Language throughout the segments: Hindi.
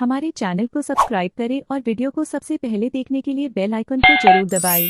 हमारे चैनल को सब्सक्राइब करें और वीडियो को सबसे पहले देखने के लिए बेल आइकन को जरूर दबाएं।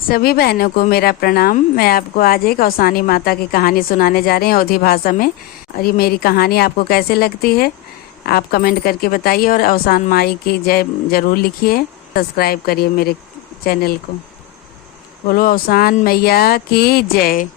सभी बहनों को मेरा प्रणाम। मैं आपको आज एक औसानी माता की कहानी सुनाने जा रही हूँ अवधी भाषा में। और ये मेरी कहानी आपको कैसे लगती है आप कमेंट करके बताइए और औसान माई की जय जरूर लिखिए। सब्सक्राइब करिए मेरे चैनल को। बोलो औसान मैया की जय।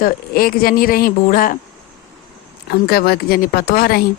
तो एक जनी रही बूढ़ा, उनका एक जनी पतोहा रही।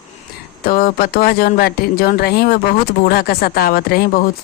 तो पतोहा जौन रही वह बहुत बूढ़ा का सतावत रही, बहुत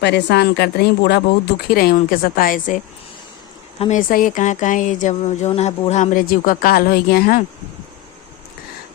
परेशान करते रही। बूढ़ा बहुत दुखी रही उनके सताए से। हमेशा ये कहाँ ये जब जो ना है बूढ़ा हमरे जीव का काल हो गया है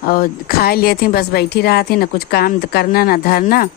और खाए लिए थी, बस बैठी रहा थी, न कुछ काम करना न धरना।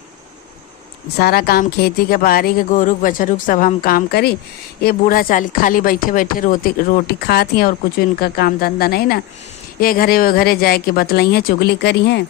सारा काम खेती के बाहरी के गोरुक बछरुक सब हम काम करी। ये बूढ़ा खाली बैठे बैठे रोटी खा थी और कुछ इनका काम धंधा नहीं ना। ये घरे वो घरे जाए के बतलाई हैं, चुगली करी हैं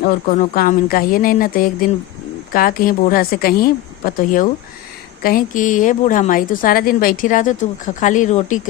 और कोनो काम इनका ये नहीं ना। तो एक दिन का कहीं बूढ़ा से कहीं पतोहियऊ कहीं कि ये बूढ़ा माई तू सारा दिन बैठी रहा तो तू खाली रोटी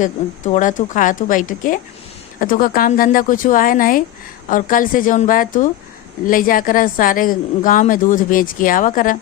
तोड़ा तू खा तू बैठ के और तू का काम धंधा कुछ आए नहीं। और कल से जौन बात तू ले जा कर सारे गांव में दूध बेच के आवा करा।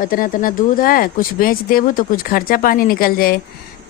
इतना इतना दूध है, कुछ बेच देबू तो कुछ खर्चा पानी निकल जाए।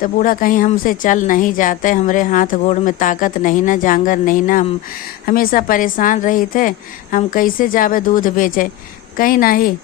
तो बूढ़ा कहीं हमसे चल नहीं जाता है, हमरे हाथ गोड़ में ताकत नहीं ना, जांगर नहीं ना, हम हमेशा परेशान रही थे। हम कैसे जावे दूध बेचे? कहीं नहीं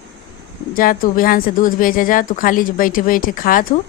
जा तू बिहान से दूध बेचे जा, तू खाली बैठे बैठे खा तू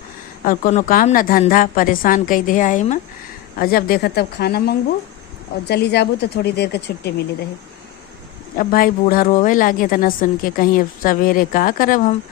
और कोनो काम ना धंधा, परेशान कई दे आई में। और जब देखा तब खाना मंगबू और चली जाबू तो थोड़ी देर का छुट्टी मिली रही। अब भाई बूढ़ा रोवे लागे तना सुन के, कहीं अब सवेरे का करब हम।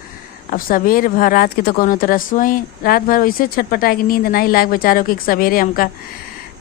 अब सवेरे भर रात की तो कोनो तरह सोई, रात भर वैसे छटपटाए कि नींद नहीं लाग बेचारों की। सवेरे हमका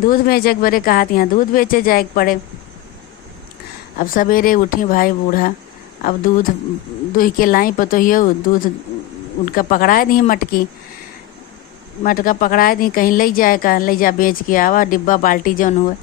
दूध बेचे बड़े कहा यहाँ दूध बेचे जाए पड़े। अब सवेरे उठी भाई बूढ़ा, अब दूध दुह के लाई पतोहियो दूध उनका पकड़ा दी, मटका पकड़ा दी, कहीं ले जाए का ले जा बेच के आवा, डिब्बा बाल्टी जौन हुआ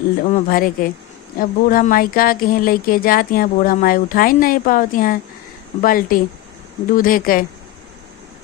में भरे के। अब बूढ़ा माई का कहीं लेके जाती हैं, बूढ़ा माई उठाई नहीं पाती हैं बाल्टी दूधे के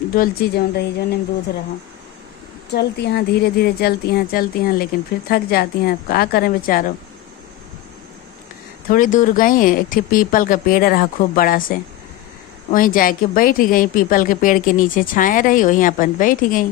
डोलची जौन रही जौन में दूध रहा। चलती हैं धीरे धीरे चलती हैं लेकिन फिर थक जाती हैं। अब का करें बेचारों। थोड़ी दूर गई, एक ठे पीपल का पेड़ रहा खूब बड़ा से, वहीं जाके बैठ गई। पीपल के पेड़ के नीचे छाया रही, वहीं अपन बैठ गई।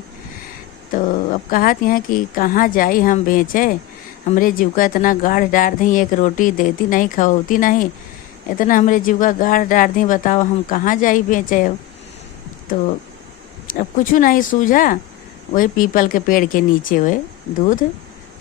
तो अब कहती हैं कि कहाँ जाई हम बेचे, हमरे जीव का इतना गाढ़ डार दी, एक रोटी देती नहीं खवती नहीं, इतना हमरे जीव का गाढ़ डार दी, बताओ हम कहाँ जाई बेचे। तो अब कुछ नहीं सूझा, वही पीपल के पेड़ के नीचे वही दूध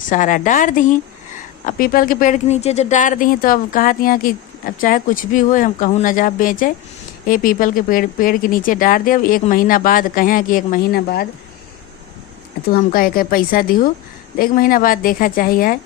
सारा डार दी। अब पीपल के पेड़ के नीचे जो डार दी तो अब कहती हैं कि अब चाहे कुछ भी हो हम कहूँ न जा बेचे, ये पीपल के पेड़ के नीचे डार दे। अब 1 महीना बाद कहें कि 1 महीना बाद तू हमका एक पैसा दिहू, 1 महीना बाद देखा चाहिए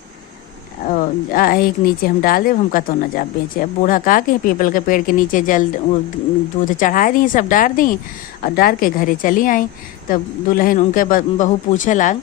एक नीचे हम डाल दे, हमका तो न जा बेचे। अब बूढ़ा कहा कि पीपल के पेड़ के नीचे दूध चढ़ा दी, सब डार दी और डार के घरे चली आई। तब दुल्हन उनके बहू पूछे लाग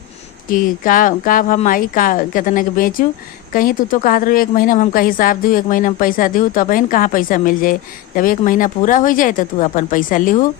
कि का हम आई का कितना के बेचू। कहीं तू तो कहत रहो 1 महीना में हमका हिसाब दू, 1 महीना में पैसा दू, तो बहन कहाँ पैसा मिल जाए, जब 1 महीना पूरा हो जाए तो तू अपन पैसा लिहू।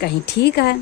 कहीं ठीक है।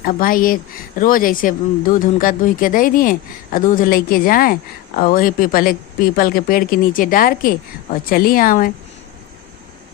अब भाई एक रोज ऐसे दूध उनका दूह के दे दिए और दूध लेके जाएं और वही पीपल के पेड़ के नीचे डार के और चली आवें।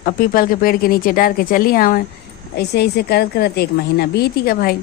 और पीपल के पेड़ के नीचे डार के चली आवें। ऐसे ऐसे करत करत 1 महीना बीत गया भाई।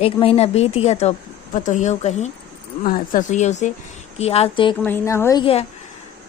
1 महीना बीत गया तो पतोहियो कहीं ससुइयों से कि आज तो 1 महीना हो गया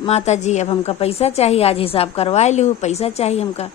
माता जी, अब हमका पैसा चाहिए, आज हिसाब करवा लूँ, पैसा चाहिए हमका।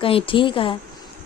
कहीं ठीक है।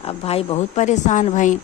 अब भाई बहुत परेशान भाई,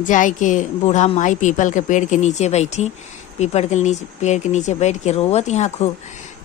जाए के बूढ़ा माई पीपल के पेड़ के नीचे बैठी, पीपल के नीचे पेड़ के नीचे बैठ के रोवत यहाँ खूब।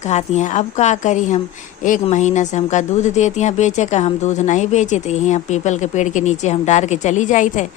कहती हैं अब का करी हम, 1 महीना से हमका दूध देती हैं बेचे का, हम दूध नहीं बेचे तो यहाँ पीपल के पेड़ के नीचे हम डार के चली जाई थे।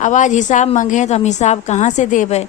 अब आज हिसाब मांगे तो हम हिसाब कहाँ से देवे।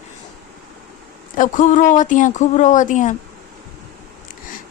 अब खूब रोवती हैं।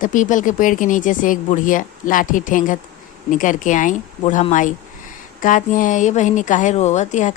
तो पीपल के पेड़ के नीचे से एक बुढ़िया लाठी ठेंगत निकल के आई। बूढ़ा माई कहती हैं ये बहनी काहे रोवत है,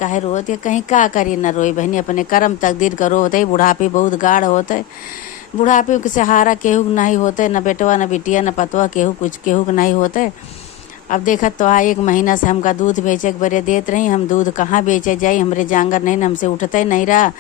कहीं का करी न रोई बहनी, अपने कर्म तकदीर का रोवत है। बुढ़ापे बहुत गाढ़ होता है, बुढ़ापे के सहारा केहू नहीं होते, न बेटवा न बिटिया न पतवा केहू कुछ केहू नहीं होते। अब देखत तो 1 महीना से हमका दूध बेचे के बरे देत रही, हम दूध कहाँ बेचे जाई, हमरे जांगर नहीं, हमसे उठते नहीं रहा।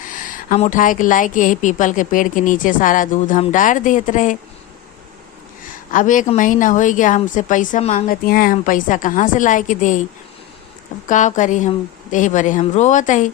हम उठाए के लाए के यही पीपल के पेड़ के नीचे सारा दूध हम डार देत रहे। अब 1 महीना हो गया हमसे पैसा मांगती हैं, हम पैसा कहाँ से लाए के दे। अब का करी हम, यही बरे हम रोवत है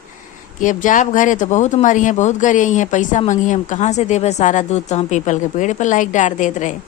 कि अब जाब घरे तो बहुत मरी हैं, बहुत गरी हैं, पैसा मंगी हम कहाँ से देवे सारा दूध। तो हम पीपल के पेड़ पर लाइक डार देते रहे।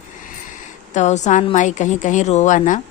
तो अवसान माई कहीं कहीं रोवा ना।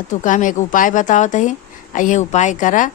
तू का हम एक उपाय बताओ तही, ये उपाय करा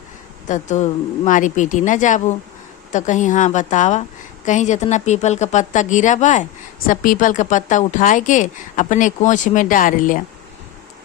तो तू मारी पीटी न जाबू। तो कहीं हाँ बतावा। कहीं जितना पीपल का पत्ता गिरा बा सब पीपल का पत्ता उठाए के अपने कोंछ में डाल लिया।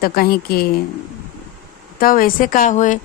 तो कहीं कि तब ऐसे का होए,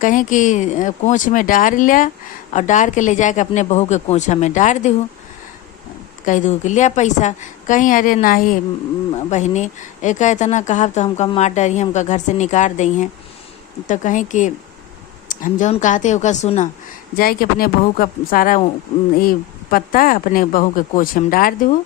कहीं कि कोंछ में डाल लिया और डाल के ले जाके अपने बहू के कोंछा में डाल देहू। कह दू कि लिया पैसा। कहीं अरे नाही बहनी एक इतना कहा तो हमका मार डरी, हमका घर से निकाल दी हैं। तो कहीं कि हम जौन कहते ओका सुना, जाए कि अपने बहू का सारा ये पत्ता अपने बहू के कोछ में डाल दू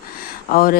और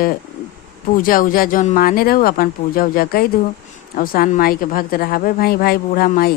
पूजा उजा जौन माने रहू अपन पूजा उजा कह दू। अवसान माई के भक्त रहावे भाई बूढ़ा माई।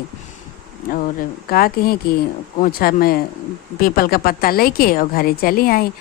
और का कहीं कि कोछा में पीपल का पत्ता लेके और घरे चली आई।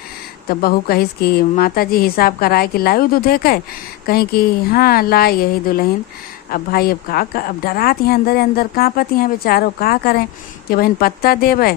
तो बहू कहिस कि माता जी हिसाब कराए कि लायू दूधे के। कहीं कि हाँ लाई यही दुल्हन। अब भाई अब अब डराती हैं अंदर अंदर काँपती हैं बेचारों, का करें कि बहन पत्ता देवे।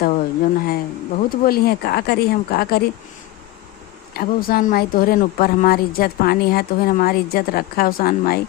तो जो है बहुत बोली हैं का करी हम का करी। अब उसान माई तोहरे न ऊपर हमारी इज्जत पानी है, तोहरे हमारी इज्जत रखा उसान माई।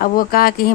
अब वो कहीं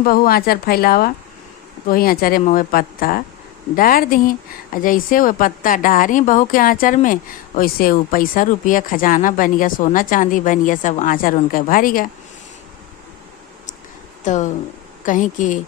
बहू आँचर फैलावा तो ही आँचरे में पत्ता डार दी। जैसे वो पत्ता डारी बहू के आँचर में, वैसे वो पैसा रुपया खजाना बन गया, सोना चांदी बन गया, सब आँचर उनका भर गया। तो कहीं कि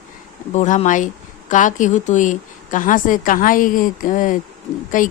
बूढ़ा माई का की हु तू कहाँ से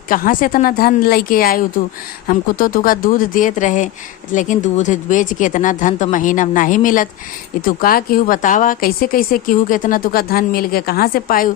कहाँ से इतना धन लेके आई तू। हमको तो तुका दूध देत रहे, लेकिन दूध बेच के इतना धन तो महीना में नहीं मिलत। ये तू का की हु बतावा, कैसे कैसे की हु के इतना तुका धन मिल गया, कहाँ से पायू,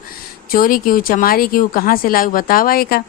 चोरी की हु चमारी की हु कहाँ से लायू बतावा ये का।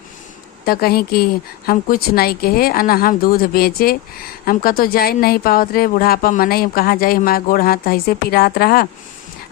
तो कहीं कि हम कुछ नहीं कहे अना हम दूध बेचे, हमका तो जाए नहीं पावत रहे बुढ़ापा मनाई, हम कहाँ जाए, हमारा गोड़ हाथ ऐसे पिरात रहा।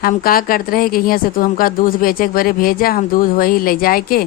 हम का करते रहे कि यहाँ से तू हमका दूध बेचे के बरे भेजा, हम दूध वही ले जाए के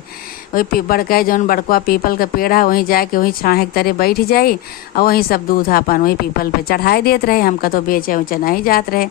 वही बड़का जौन बड़का पीपल का पेड़ है वहीं जाके वहीं छाहे के तरह बैठ जाई और वहीं सब दूध अपन वही पीपल पे चढ़ाए देते रहे। हमका तो बेचे उचे नहीं जात रहे।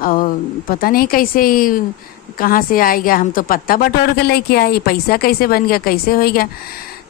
और पता नहीं कैसे ही कहाँ से आई गया, हम तो पत्ता बटोर के लेके आई, पैसा कैसे बन गया, कैसे हो गया।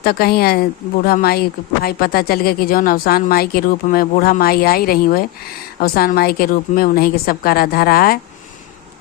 तो कहीं बूढ़ा माई भाई पता चल गया कि जौन अवसान माई के रूप में बूढ़ा माई आई रही हुए, अवसान माई के रूप में उन्हीं के सब का धरा है।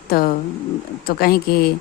तो कहीं कि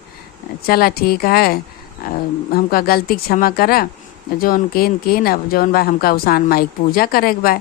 चला ठीक है, हमका गलती क्षमा करा, जौन किन अब जौन बा हमका अवसान माई की पूजा करे के बा।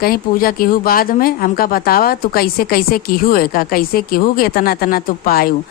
कहीं पूजा की हूँ बाद में हमका बतावा तू कैसे कैसे की हुए का, कैसे की हूँ इतना इतना तू पायू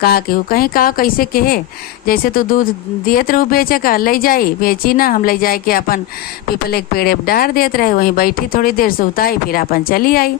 का की हूँ। कहीं का कैसे कहे, जैसे तू दूध दियत रहू बेचे का ले जाई, बेची ना हम ले जाए के अपन पीपल एक पेड़े पर डार देते रहे, वहीं बैठी थोड़ी देर से उताई फिर अपन चली आई।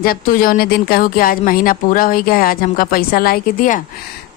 जब तू जौने दिन कहू कि आज महीना पूरा हो गया है, आज हमका पैसा ला के दिया,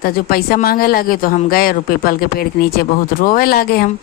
तो जो पैसा मांगे लगे तो हम गए और पीपल के पेड़ के नीचे बहुत रोवे लागे। हम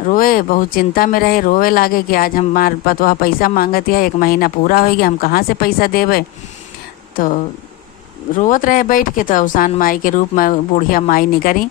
रोए, बहुत चिंता में रहे, रोवे लागे कि आज हमार पतवा पैसा मांगत है, 1 महीना पूरा हो गया, हम कहाँ से पैसा देवे। तो रोवत रहे बैठ के। तो अवसान माई के रूप में बूढ़िया माई निकरी।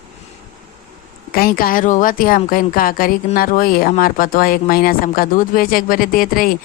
कहीं काहे रोवत है, हम कहीं का करी ना रोए, हमार पतवा 1 महीना से हमका दूध बेच एक बारे देत रही,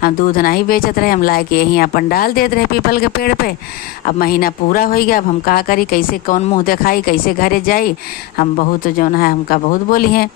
हम दूध नहीं बेचत रहे, हम लाए के यहीं अपन डाल देते रहे पीपल के पेड़ पे। अब महीना पूरा हो गया, अब हम का करी, कैसे कौन मुँह दिखाई, कैसे घरे जाई। हम बहुत जौन है हमका बहुत बोली हैं।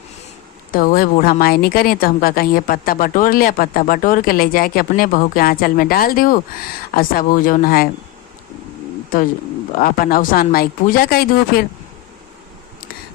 तो वह बूढ़ा माई नहीं करी। तो हमका कहीं ये पत्ता बटोर लिया, पत्ता बटोर के ले जाए के अपने बहू के आंचल में डाल दू और सब जो है तो अपन अवसान माई की पूजा कर दू। फिर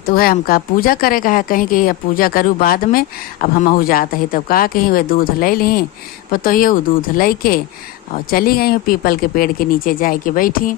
तो वह हमका पूजा करेगा है, कहीं कि पूजा करूँ बाद में। अब हम हो जाता है तब का कहीं वह दूध ले ली, तो ये वो दूध ले के और चली गई हूँ पीपल के पेड़ के नीचे जाए के बैठी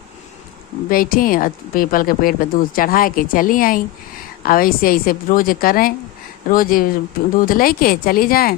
और पीपल के पेड़ पर दूध चढ़ा के चली आई। अब ऐसे ऐसे रोज करें, रोज दूध लेके चली जाए।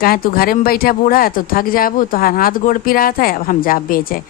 कहें तू घरे में बैठा बूढ़ा तो थक जाबू, तो हाथ गोड़ पिरात है, अब हम जाब बेचे।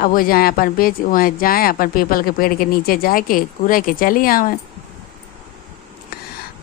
अब वो जाए अपन वह जाए अपन पीपल के पेड़ के नीचे जाए के कूड़े के चली आवे।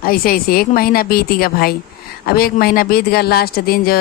ऐसे ऐसे 1 महीना बीत गया भाई। अब 1 महीना बीत गया, लास्ट दिन जो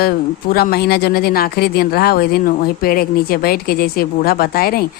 पूरा महीना जो दिन आखिरी दिन रहा वही दिन वही पेड़ के नीचे बैठ के जैसे बूढ़ा बताए रही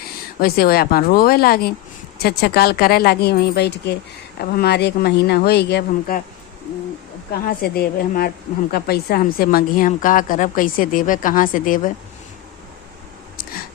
वैसे वह अपन रोवे लागी, छछकाल करे लागी वहीं बैठ के। अब हमारे 1 महीना हो ही गया, अब हमका कहाँ से देवे, हमका पैसा हमसे मंगी, हम का करब, कैसे देवे, कहाँ से देवे।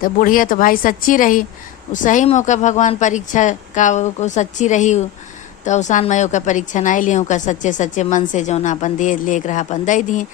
तो बुढ़िया तो भाई सच्ची रही, सही मौका भगवान परीक्षा का सच्ची रही। तो अवसान मैं ओका परीक्षा नहीं ली, ओका सच्चे सच्चे मन से जौन अपन दे लेक रहा अपन दे दी।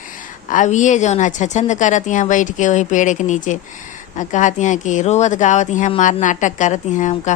अब ये जौन है छछंद करत यहाँ बैठ के वही पेड़ के नीचे कहती हैं कि रोवत गावत हैं, हमार नाटक करती हैं, हमका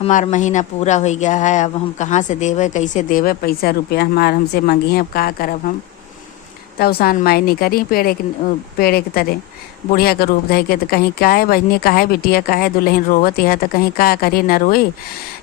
हमार महीना पूरा हो गया है, अब हम कहाँ से देवे, कैसे देवे, पैसा रुपया हमार हमसे मंगी हैं, अब का करब हम। तब अवसान माई नहीं करी पेड़ के तरह बुढ़िया का रूप धै के। तो कहीं काहे बहनी, काहे बिटिया, काहे दुल्हन रोवत है, तो कहीं का करी न रोई।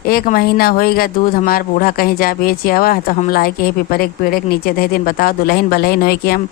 1 महीना होएगा दूध हमार बूढ़ा कहीं जा बेच आवा, तो हम लाए के पीपर एक पेड़ के नीचे धै दिन। बताओ दुल्हन बलहन हो कि हम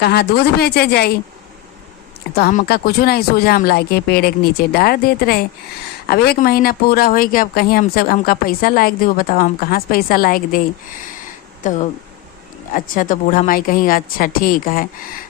कहाँ दूध बेचे जाई। तो हमका कुछ नहीं सूझा, हम लाए के पेड़ के नीचे डाल देते रहे। अब 1 महीना पूरा हो गया, अब कहीं हमका पैसा लायक दे, बताओ हम कहाँ से पैसा लायक दे। तो अच्छा, तो बूढ़ा माई कहीं अच्छा ठीक है,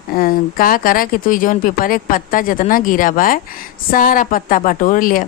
का करा कि तू जौन पीपर एक पत्ता जितना गिरा बा सारा पत्ता बटोर लिया।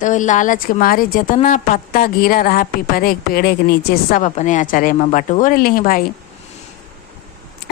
तो लालच के मारे जितना पत्ता गिरा रहा पीपर एक पेड़ के नीचे सब अपने अचारे में बटोर ली भाई।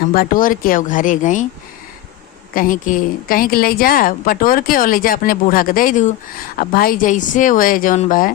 बटोर के और घरे गई, कहीं के ले जा बटोर के और ले जा अपने बूढ़ा के दे दूँ। अब भाई जैसे हुए जौन बा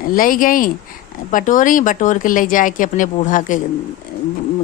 ले गई, बटोर के ले जाए के अपने बूढ़ा के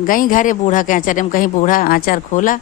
गई घरे। बूढ़ा के आँचर में कहीं बूढ़ा आँचर खोला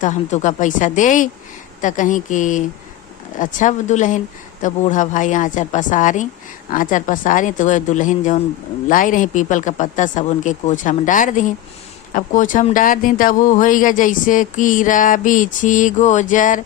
तो हम तो का पैसा दे, तो कहीं कि अच्छा दुल्हन। तो बूढ़ा भाई आँचर पसारी तो वह दुल्हन जौन लाई रही पीपल का पत्ता सब उनके कोछा में डाल दी। अब कोछा में डाल दी तब वो होएगा जैसे कीड़ा बिच्छी गोजर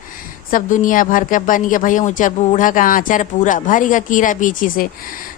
सब दुनिया भर का बन गया भैया। ऊँचा बूढ़ा का आँचर पूरा भर गया कीड़ा बिच्छी से।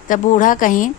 तब बूढ़ा कहीं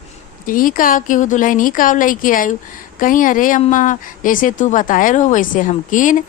ई का केहू दुल्हन ही का लेके आयु, कहीं अरे अम्मा जैसे तू बताए रहो वैसे हम कीन,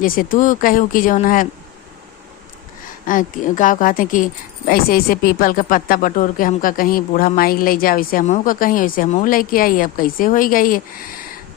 जैसे तू कहूँ कि जौन है का कहते हैं कि ऐसे ऐसे पीपल का पत्ता बटोर के हमका कहीं बूढ़ा माई ले जाओ, वैसे हमहू का कहीं वैसे हमहू लेके आई, अब कैसे हो गई है।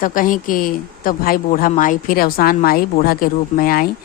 तो कहीं कि तो भाई बूढ़ा माई फिर अवसान माई बूढ़ा के रूप में आई,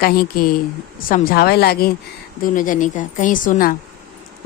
कहीं कि समझावे लागी दोनों जनी का। कहीं सुना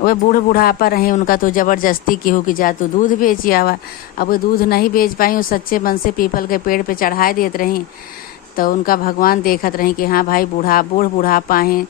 वह बूढ़ापा रहे उनका तो ज़बरदस्ती की हो कि जा तू दूध बेच आवा। अब वो दूध नहीं बेच पाई, वो सच्चे मन से पीपल के पेड़ पे चढ़ाए देते रहीं। तो उनका भगवान देखत रहीं कि हाँ भाई बूढ़ापा हैं,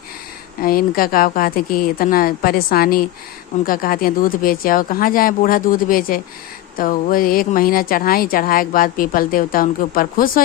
इनका का कहते कि इतना परेशानी, उनका कहते हैं दूध बेचे आओ, कहाँ जाए बूढ़ा दूध बेचे। तो वो 1 महीना चढ़ाए के बाद पीपल देवता उनके ऊपर खुश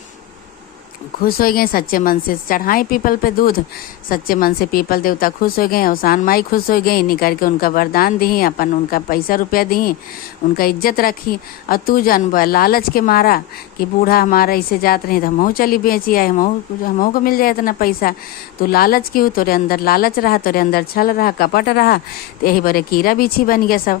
हो गए सच्चे मन से चढ़ाई पीपल पे दूध। सच्चे मन से पीपल देवता खुश हो गए, अवसान माई खुश हो गई, निकल के उनका वरदान दी, अपन उनका पैसा रुपया दी, उनका इज्जत रखी। और तू जानब लालच के मारा कि बूढ़ा हमारा ऐसे जात रही तो हमहू चली बेची आए, हमहू को मिल जाए इतना पैसा। तू लालच की हो, तोरे अंदर लालच रहा, तोरे अंदर छल रहा, कपट रहा, तो यही बड़े कीड़ा बिच्छी बन गया सब।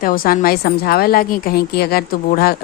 तो अवसान माई समझावे लगी कहीं कि अगर तू बूढ़ा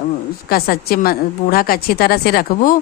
का अच्छी तरह से रखबू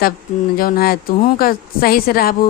तब जौन है तुहू का सही से रहबू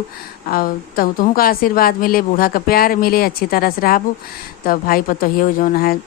और तुहू का आशीर्वाद मिले, बूढ़ा का प्यार मिले, अच्छी तरह से रहबू। तो भाई पतोहियो जौन है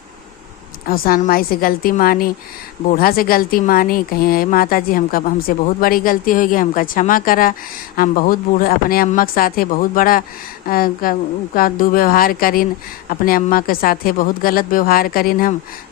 अवसान माई से गलती मानी, बूढ़ा से गलती मानी, कहीं माता जी हमसे बहुत बड़ी गलती हो गई, हमका क्षमा करा। हम बहुत बूढ़ा अपने अम्मा के साथे बहुत बड़ा का दुर्व्यवहार करीन, अपने अम्मा के साथे बहुत गलत व्यवहार करीन,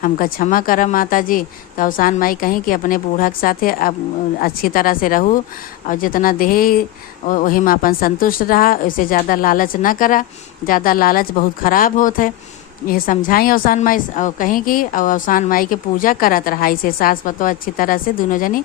हमका क्षमा करा माता जी। तो अवसान माई कहीं कि अपने बूढ़ा के साथे अब अच्छी तरह से रहूँ और जितना दे वही में अपन संतुष्ट रहा, उससे ज़्यादा लालच न करा, ज़्यादा लालच बहुत खराब होता है। यह समझाई अवसान माई और कहीं की और अवसान माई के पूजा करत रहा, इसे सास पतो अच्छी तरह से दोनों जनी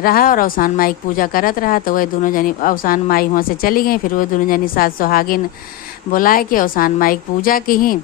रहा और अवसान माई की पूजा करत रहा। तो वह दोनों जनी अवसान माई वहाँ से चली गई, फिर वह दोनों जनी सास सुहागिन बुलाए के अवसान माई की पूजा की ही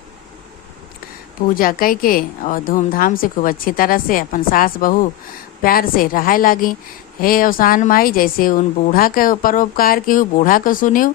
पूजा कह के और धूमधाम से खूब अच्छी तरह से अपन सास बहू प्यार से रहा लगी। हे अवसान माई जैसे उन बूढ़ा के परोपकार की हूँ, बूढ़ा को सुनियो,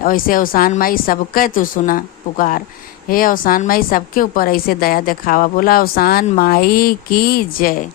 वैसे अवसान माई सबके तू सुना पुकार। हे अवसान माई सबके ऊपर ऐसे दया दिखावा। बोला अवसान माई की जय।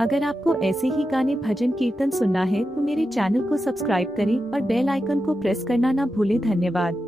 अगर आपको ऐसे ही गाने भजन कीर्तन सुनना है तो मेरे चैनल को सब्सक्राइब करें और बेल आइकन को प्रेस करना ना भूलें। धन्यवाद।